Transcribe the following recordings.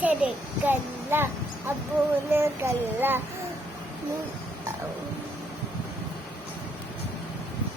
से निकला, अब्बू ने गल्ला,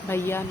भैया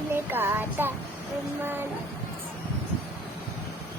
ने काटा,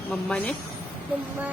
मम्मा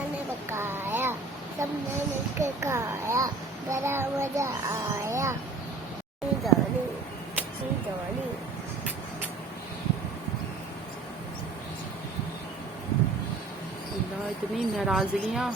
ने पकाया, सबने मिलकर खाया, बड़ा मजा आया। सीधोनी इतनी नाराजगियाँ।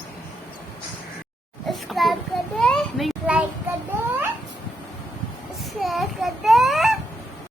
सब्सक्राइब कर दे, नहीं। लाइक कर दे, शेयर कर दे।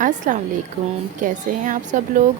अस्सलाम वालेकुम, कैसे हैं आप सब लोग?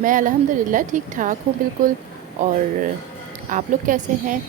मैं अल्हम्दुलिल्लाह ठीक ठाक हूँ बिल्कुल। और आप लोग कैसे हैं?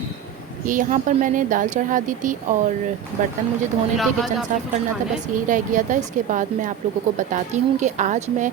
ये यहाँ पर मैंने दाल चढ़ा दी थी और बर्तन मुझे धोने थे, किचन साफ़ करना था, बस यही रह गया था। इसके बाद मैं आप लोगों को बताती हूँ कि आज मैं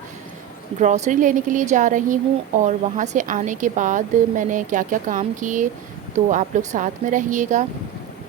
ग्रॉसरी लेने के लिए जा रही हूँ और वहाँ से आने के बाद मैंने क्या क्या काम किए, तो आप लोग साथ में रहिएगा।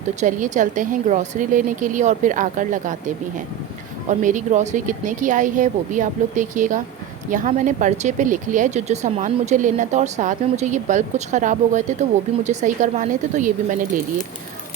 तो चलिए चलते हैं ग्रॉसरी लेने के लिए और फिर आकर लगाते भी हैं। और मेरी ग्रॉसरी कितने की आई है वो भी आप लोग देखिएगा। यहाँ मैंने पर्चे पे लिख लिया है जो जो सामान मुझे लेना था, और साथ में मुझे ये बल्ब कुछ ख़राब हो गए थे तो वो भी मुझे सही करवाने थे, तो ये भी मैंने ले लिए।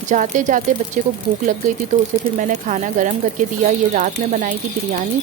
जाते जाते बच्चे को भूख लग गई थी तो उसे फिर मैंने खाना गरम करके दिया। ये रात में बनाई थी बिरयानी,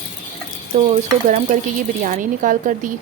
तो इसको गरम करके ये बिरयानी निकाल कर दी।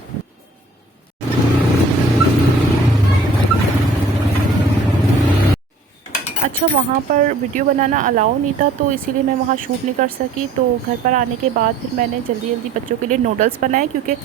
अच्छा, वहाँ पर वीडियो बनाना अलाउ नहीं था तो इसीलिए मैं वहाँ शूट नहीं कर सकी। तो घर पर आने के बाद फिर मैंने जल्दी जल्दी बच्चों के लिए नूडल्स बनाए, क्योंकि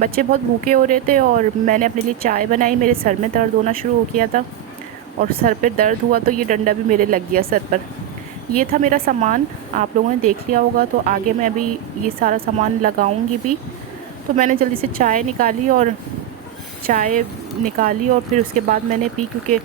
बच्चे बहुत भूखे हो रहे थे। और मैंने अपने लिए चाय बनाई। मेरे सर में दर्द होना शुरू हो गया था और सर पे दर्द हुआ तो ये डंडा भी मेरे लग गया सर पर। ये था मेरा सामान, आप लोगों ने देख लिया होगा। तो आगे मैं अभी ये सारा सामान लगाऊंगी भी। तो मैंने जल्दी से चाय निकाली और फिर उसके बाद मैंने पी, क्योंकि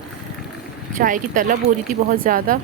चाय की तलब हो रही थी बहुत ज़्यादा।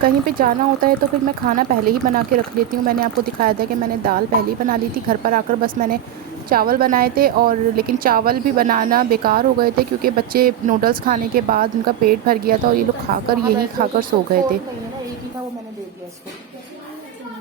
कहीं पे जाना होता है तो फिर मैं खाना पहले ही बना के रख लेती हूँ। मैंने आपको दिखाया था कि मैंने दाल पहले ही बना ली थी। घर पर आकर बस मैंने चावल बनाए थे, और लेकिन चावल भी बनाना बेकार हो गए थे क्योंकि बच्चे नूडल्स खाने के बाद उनका पेट भर गया था और ये लोग यही खाकर सो गए थे। एक ही था वो मैंने दे दिया इसको।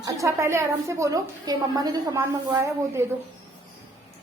अच्छा, पहले आराम से बोलो कि मम्मा ने जो सामान मंगवाया है वो दे दो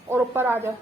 और ऊपर आ जाओ।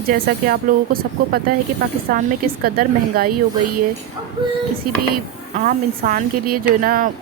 जैसा कि आप लोगों को सबको पता है कि पाकिस्तान में किस कदर महंगाई हो गई है। किसी भी आम इंसान के लिए जो है ना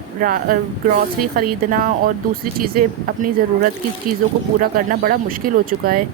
ग्रॉसरी ख़रीदना और दूसरी चीज़ें, अपनी ज़रूरत की चीज़ों को पूरा करना बड़ा मुश्किल हो चुका है।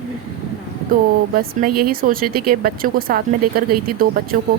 तो बस मैं यही सोच रही थी कि बच्चों को साथ में लेकर गई थी, 2 बच्चों को,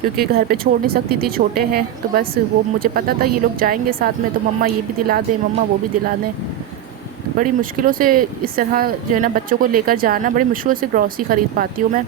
क्योंकि घर पे छोड़ नहीं सकती थी, छोटे हैं। तो बस वो मुझे पता था ये लोग जाएंगे साथ में, तो मम्मा ये भी दिला दें, मम्मा वो भी दिला दें। बड़ी मुश्किलों से इस तरह जो है ना बच्चों को लेकर जाना, बड़ी मुश्किलों से ग्रॉसरी ख़रीद पाती हूँ मैं।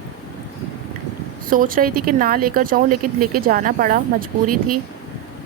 सोच रही थी कि ना लेकर जाऊँ, लेकिन लेके जाना पड़ा, मजबूरी थी।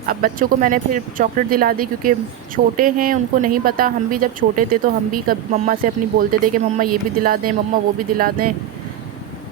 अब बच्चों को मैंने फिर चॉकलेट दिला दी, क्योंकि छोटे हैं, उनको नहीं पता। हम भी जब छोटे थे तो हम भी मम्मा से अपनी बोलते थे कि मम्मा ये भी दिला दें, मम्मा वो भी दिला दें।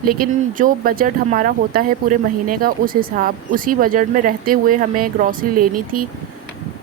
लेकिन जो बजट हमारा होता है पूरे महीने का, उसी बजट में रहते हुए हमें ग्रॉसरी लेनी थी।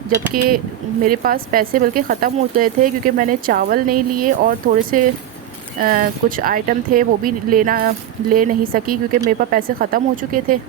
जबकि मेरे पास पैसे बल्कि ख़त्म हो गए थे, क्योंकि मैंने चावल नहीं लिए और थोड़े से कुछ आइटम थे वो भी ले नहीं सकी, क्योंकि मेरे पास पैसे ख़त्म हो चुके थे।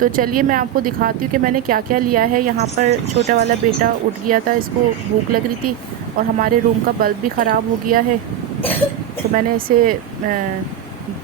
तो चलिए मैं आपको दिखाती हूँ कि मैंने क्या क्या लिया है। यहाँ पर छोटा वाला बेटा उठ गया था, इसको भूख लग रही थी, और हमारे रूम का बल्ब भी ख़राब हो गया है। तो मैंने इसे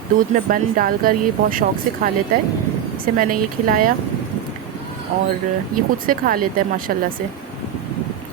दूध में बन डालकर, ये बहुत शौक़ से खा लेता है, इसे मैंने ये खिलाया और ये ख़ुद से खा लेता है माशाल्लाह से।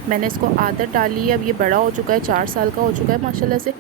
मैंने इसको आदत डाली है, अब ये बड़ा हो चुका है, 4 साल का हो चुका है माशाल्लाह से।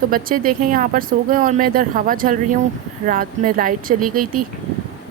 तो बच्चे देखें यहाँ पर सो गए और मैं इधर हवा झल रही हूँ। रात में लाइट चली गई थी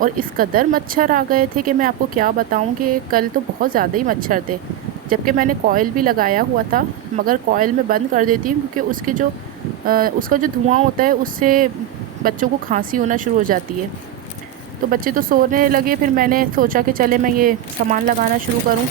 और इस कदर मच्छर आ गए थे कि मैं आपको क्या बताऊँ कि कल तो बहुत ज़्यादा ही मच्छर थे। जबकि मैंने कॉइल भी लगाया हुआ था, मगर कॉइल में बंद कर देती हूँ क्योंकि उसका जो धुआं होता है उससे बच्चों को खांसी होना शुरू हो जाती है। तो बच्चे तो सोने लगे, फिर मैंने सोचा कि चले मैं ये सामान लगाना शुरू करूं।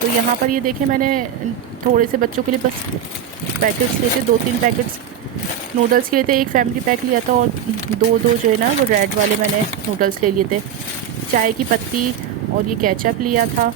तो यहाँ पर ये देखें, मैंने थोड़े से बच्चों के लिए बस पैकेट्स लेके 2-3 पैकेट्स नूडल्स के लिए थे। एक फैमिली पैक लिया था और 2 जो है ना वो रेड वाले मैंने नूडल्स ले लिए थे। चाय की पत्ती और ये केचप लिया था।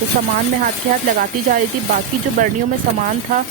तो सामान में हाथ के हाथ लगाती जा रही थी। बाकी जो बर्नियों में सामान था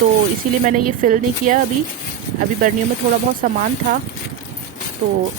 तो इसीलिए मैंने ये फ़िल नहीं किया। अभी बर्नियों में थोड़ा बहुत सामान था तो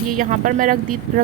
ये यहाँ पर मैं रख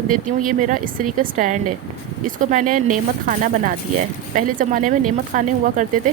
देती हूँ। ये मेरा इस्त्री का स्टैंड है, इसको मैंने नेमत खाना बना दिया है। पहले ज़माने में नेमत खाने हुआ करते थे,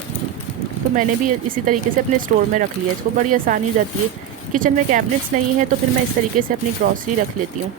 तो मैंने भी इसी तरीके से अपने स्टोर में रख लिया। इसको बड़ी आसानी हो जाती है। किचन में कैबिनेट्स नहीं है तो फिर मैं इस तरीके से अपनी ग्रॉसरी रख लेती हूँ।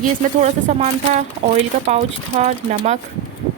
ये इसमें थोड़ा सा सामान था, ऑयल का पाउच था, नमक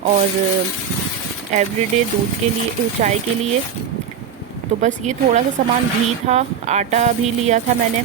और एवरीडे दूध के लिए, चाय के लिए, तो बस ये थोड़ा सा सामान, घी था, आटा भी लिया था मैंने।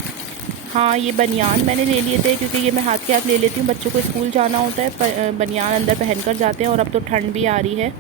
हाँ, ये बनियान मैंने ले लिए थे क्योंकि ये मैं हाथ के हाथ ले लेती हूँ। बच्चों को स्कूल जाना होता है, बनियान अंदर पहन कर जाते हैं, और अब तो ठंड भी आ रही है।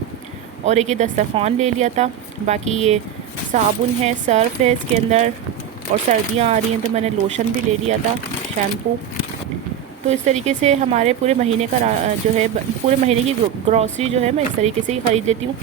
और एक ये दस्तरखान ले लिया था। बाकी ये साबुन है, सर्फ़ है इसके अंदर, और सर्दियाँ आ रही हैं तो मैंने लोशन भी ले लिया था, शैम्पू। तो इस तरीके से हमारे पूरे महीने का जो है, पूरे महीने की ग्रॉसरी जो है मैं इस तरीके से ही ख़रीद लेती हूँ।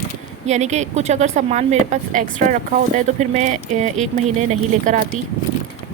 यानी कि कुछ अगर सामान मेरे पास एक्स्ट्रा रखा होता है तो फिर मैं एक महीने नहीं लेकर आती,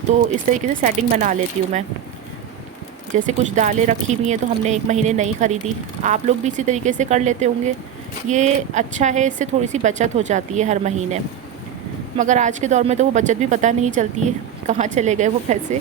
तो इस तरीके से सेटिंग बना लेती हूँ मैं। जैसे कुछ दालें रखी हुई हैं तो हमने एक महीने नहीं ख़रीदी, आप लोग भी इसी तरीके से कर लेते होंगे। ये अच्छा है, इससे थोड़ी सी बचत हो जाती है हर महीने। मगर आज के दौर में तो वो बचत भी पता नहीं चलती है, कहाँ चले गए वो पैसे।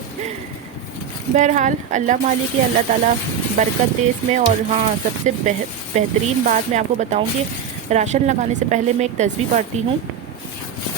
बहरहाल अल्लाह मालिक है, अल्लाह ताला बरकत दे इसमें। और हाँ, सबसे बेहतरीन बात मैं आपको बताऊँ कि राशन लगाने से पहले मैं एक तस्बीह पढ़ती हूँ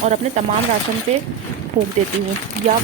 और अपने तमाम राशन पे फूँक देती हूँ, या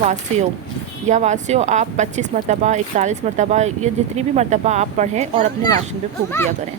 वास्यो आप 25 मरतबा, 41 मरतबा, या जितनी भी मरतबा आप पढ़ें और अपने राशन पे फूँक दिया करें,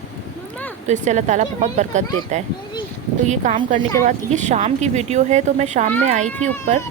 तो इससे अल्लाह ताला बहुत बरकत देता है। तो ये काम करने के बाद, ये शाम की वीडियो है, तो मैं शाम में आई थी ऊपर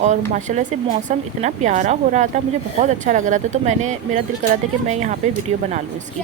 और माशाल्लाह से मौसम इतना प्यारा हो रहा था, मुझे बहुत अच्छा लग रहा था। तो मेरा दिल कर रहा था कि मैं यहाँ पे वीडियो बना लूँ इसकी।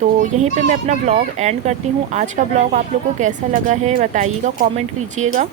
तो यहीं पे मैं अपना व्लॉग एंड करती हूँ। आज का व्लॉग आप लोगों को कैसा लगा है बताइएगा, कमेंट कीजिएगा,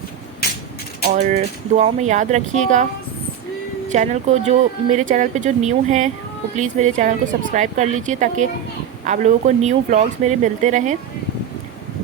और दुआओं में याद रखिएगा। चैनल को, जो मेरे चैनल पे जो न्यू हैं वो प्लीज़ मेरे चैनल को सब्सक्राइब कर लीजिए, ताकि आप लोगों को न्यू व्लॉग्स मेरे मिलते रहें।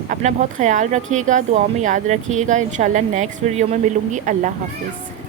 अपना बहुत ख्याल रखिएगा, दुआओं में याद रखिएगा। इंशाल्लाह नेक्स्ट वीडियो में मिलूँगी। अल्लाह हाफ़िज़।